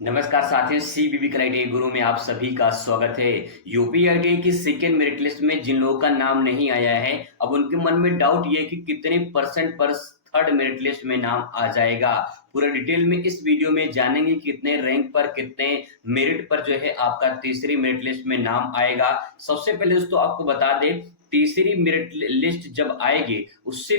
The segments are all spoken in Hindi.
नमस्कार साथियों, सीबीबी क्राइटेरिया गुरु में आप सभी का स्वागत है। यूपी आईटीआई की सेकेंड मेरिट लिस्ट में जिन लोगों का नाम नहीं आया है, अब उनके मन में डाउट ये है कि कितने परसेंट पर थर्ड मेरिट लिस्ट में नाम आ जाएगा। पूरा डिटेल में इस वीडियो में जानेंगे कितने रैंक पर, कितने मेरिट पर जो है आपका तीसरी मेरिट लिस्ट में नाम आएगा। सबसे पहले दोस्तों आपको बता दें, तीसरी मेरिट लिस्ट जब आएगी उससे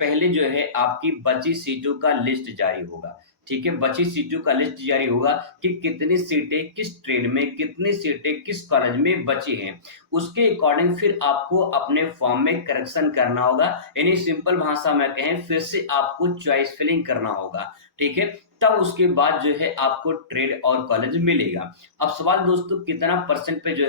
पहले जो है आपकी बची सीटों का लिस्ट जारी होगा। ठीक है, बची सीटों का लिस्ट जारी होगा कि कितनी सीटें किस ट्रेड में, कितनी सीटें किस कॉलेज में बची हैं। उसके अकॉर्डिंग फिर आपको अपने फॉर्म में करेक्शन करना होगा, यानी सिंपल भाषा में कहें फिर से आपको चॉइस फिलिंग करना होगा। ठीक है, तब उसके बाद जो है आपको ट्रेड और कॉलेज मिलेगा। अब सवाल दोस्तों कितना परसेंट पे जो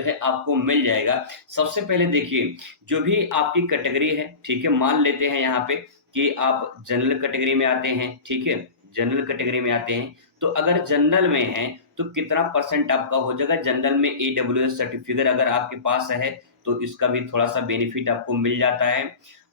है आपको मिल जाएगा। सबसे पहले देखिए, जो भी आपकी कैटेगरी है, ठीक है, मान लेते हैं यहाँ पे कि आप जनरल कैटेगरी में आते हैं। ठीक है, जनरल कैटेगरी में आते हैं तो अगर जनरल में हैं तो कितना परसेंट आपका हो जाएगा। जनरल में ईडब्ल्यूएस सर्टिफिकेट अगर आपके पास है तो इसका भी थोड़ा सा बेनिफिट आपको मिल जाता है।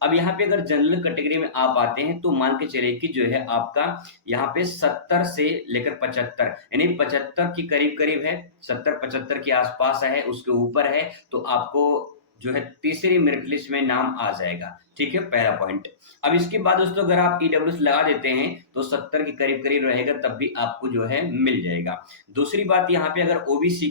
अब यहाँ पे अगर जनरल कैटेगरी में आप आते हैं तो मान के चलिए कि जो है आपका यहाँ पे 70 से लेकर 75, यानी 75 के करीब करीब है, 70-75 के आसपास है, उसके ऊपर है तो आपको जो है तीसरी मेरिट लिस्ट में नाम आ जाएगा। ठीक है, पहला पॉइंट। अब इसके बाद दोस्तों अगर आप ईडब्ल्यूएस लगा देते हैं तो 70 के करीब करीब रहेगा, तब भी आपको जो है मिल जाएगा। दूसरी बात यहाँ पे अगर ओबीसी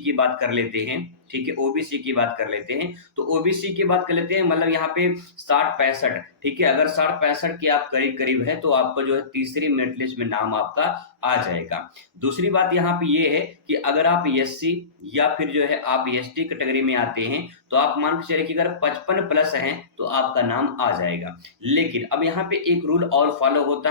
की बात कर लेते हैं, ठीक है, ओबीसी की बात कर लेते हैं तो ओबीसी की बात कर लेते हैं, मतलब यहाँ पे 60-65, ठीक है, अगर 60-65 के आप करीब करीब है तो आपका जो है तीसरी मेरिट लिस्ट में नाम आपका आ जाएगा। दूसरी बात यहाँ पे ये है कि अगर आप एससी या फिर जो है आप एसटी कैटेगरी में आते हैं तो आप मान के चलिए कि अगर 55 प्लस हैं तो आपका नाम आ जाएगा। लेकिन अब यहाँ पे एक रूल और फॉलो होता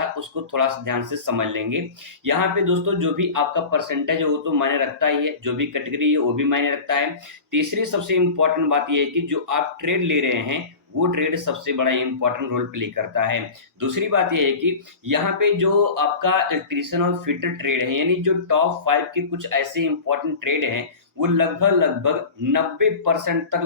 है, उसको थोड़ा सा ध्यान से समझ लेंगे। यहाँ पे दोस्तों जो भी आपका परसेंटेज है वो तो मायने रखता ही है, जो भी कैटेगरी है वो भी मायने रखता है। तीसरी सबसे इंपॉर्टेंट बात ये है कि जो आप ट्रेड ले रहे हैं वो ट्रेड सबसे बड़ा इंपॉर्टेंट रोल प्ले करता है। दूसरी बात यह है कि यहाँ पे जो आपका इलेक्ट्रीशियन और फिटर ट्रेड है, यानी जो टॉप 5 के कुछ ऐसे इंपॉर्टेंट ट्रेड हैं वो लगभग लगभग 90% तक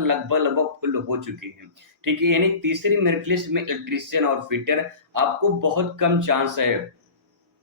लगभग फुल हो चुके हैं। ठीक है, यानी तीसरी मेरिट लिस्ट में इलेक्ट्रीशियन और फिटर आपको बहुत कम चांस है,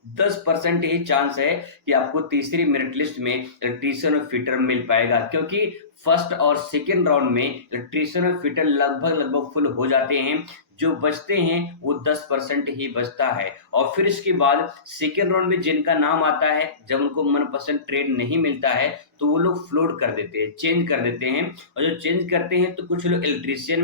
10% ही चांस है कि आपको तीसरी मेरिट लिस्ट में इलेक्ट्रीशियन और फिटर मिल पाएगा, क्योंकि फर्स्ट और सेकेंड राउंड में इलेक्ट्रीशियन और फिटर लगभग लगभग फुल हो जाते हैं। जो बचते हैं वो 10% ही बचता है, और फिर इसके बाद सेकेंड राउंड में जिनका नाम आता है, जब उनको मनपसंद ट्रेड नहीं मिलता है तो वो लोग फ्लोट कर देते हैं, चेंज कर देते हैं। और जो चेंज करते हैं तो कुछ लोग इलेक्ट्रीशियन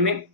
में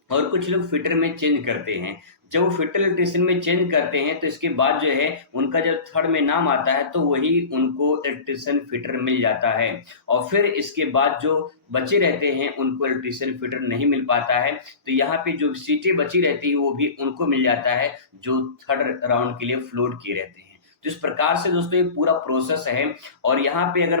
और कुछ लोग फिटर में चेंज करते हैं। जब वो फिटर इलेक्ट्रीशियन में चेंज करते हैं तो इसके बाद जो है उनका जब थर्ड में नाम आता है तो वही उनको इलेक्ट्रीशियन फिटर मिल जाता है। और फिर इसके बाद जो बचे रहते हैं उनको इलेक्ट्रीशियन फिटर नहीं मिल पाता है, तो यहाँ पे जो सीटें बची रहती है वो भी उनको मिल जाता है जो थर्ड राउंड के लिए फ्लोट किए रहते हैं। तो इस प्रकार से दोस्तों ये पूरा प्रोसेस है। और यहाँ पे अगर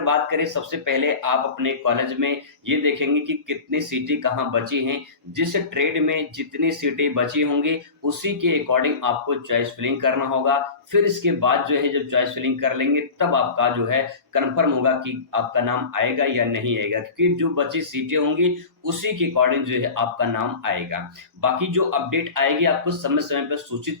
बात करें, सबसे पहले आप अपने कॉलेज में ये देखेंगे कि कितनी सीटें कहाँ बची हैं। जिस ट्रेड में जितनी सीटें बची होंगी उसी के अकॉर्डिंग आपको चॉइस फिलिंग करना होगा। फिर इसके बाद जो है जब चॉइस फिलिंग कर लेंगे तब आपका जो है कंफर्म होगा कि आपका नाम आएगा या नहीं आएगा, क्योंकि जो बची सीटें होंगी उसी के अकॉर्डिंग जो है आपका नाम आएगा। बाकी जो अपडेट आएगी आपको समय समय पर सूचित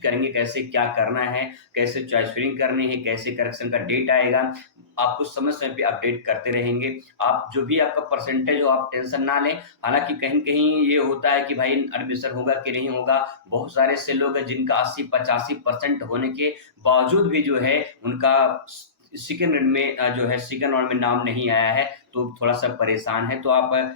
करेंगे, कैसे क्या करना है, कैसे चॉइस फिलिंग करनी है, कैसे करेक्शन का डेट आएगा, आपको समय समय पे अपडेट करते रहेंगे। आप जो भी आपका परसेंटेज हो आप टेंशन ना लें। हालांकि कहीं कहीं ये होता है कि भाई एडमिशन होगा कि नहीं होगा, बहुत सारे ऐसे लोग हैं जिनका 80-85% होने के बावजूद भी जो है उनका सेकेंड में जो है सेकेंड राउंड में नाम नहीं आया है, तो थोड़ा सा परेशान है। तो आप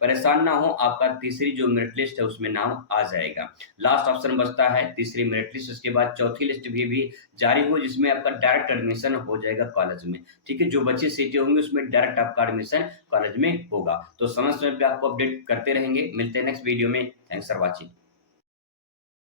परेशान ना हो, आपका तीसरी जो मेरिट लिस्ट है उसमें नाम आ जाएगा। लास्ट ऑप्शन बचता है तीसरी मेरिट लिस्ट, उसके बाद चौथी लिस्ट भी जारी हो जिसमें आपका डायरेक्ट एडमिशन हो जाएगा कॉलेज में। ठीक है, जो बची सीटें होंगी उसमें डायरेक्ट आपका एडमिशन कॉलेज में होगा। तो समय समय पे आपको अपडेट करते रहेंगे। मिलते हैं नेक्स्ट वीडियो में। Thanks for watching.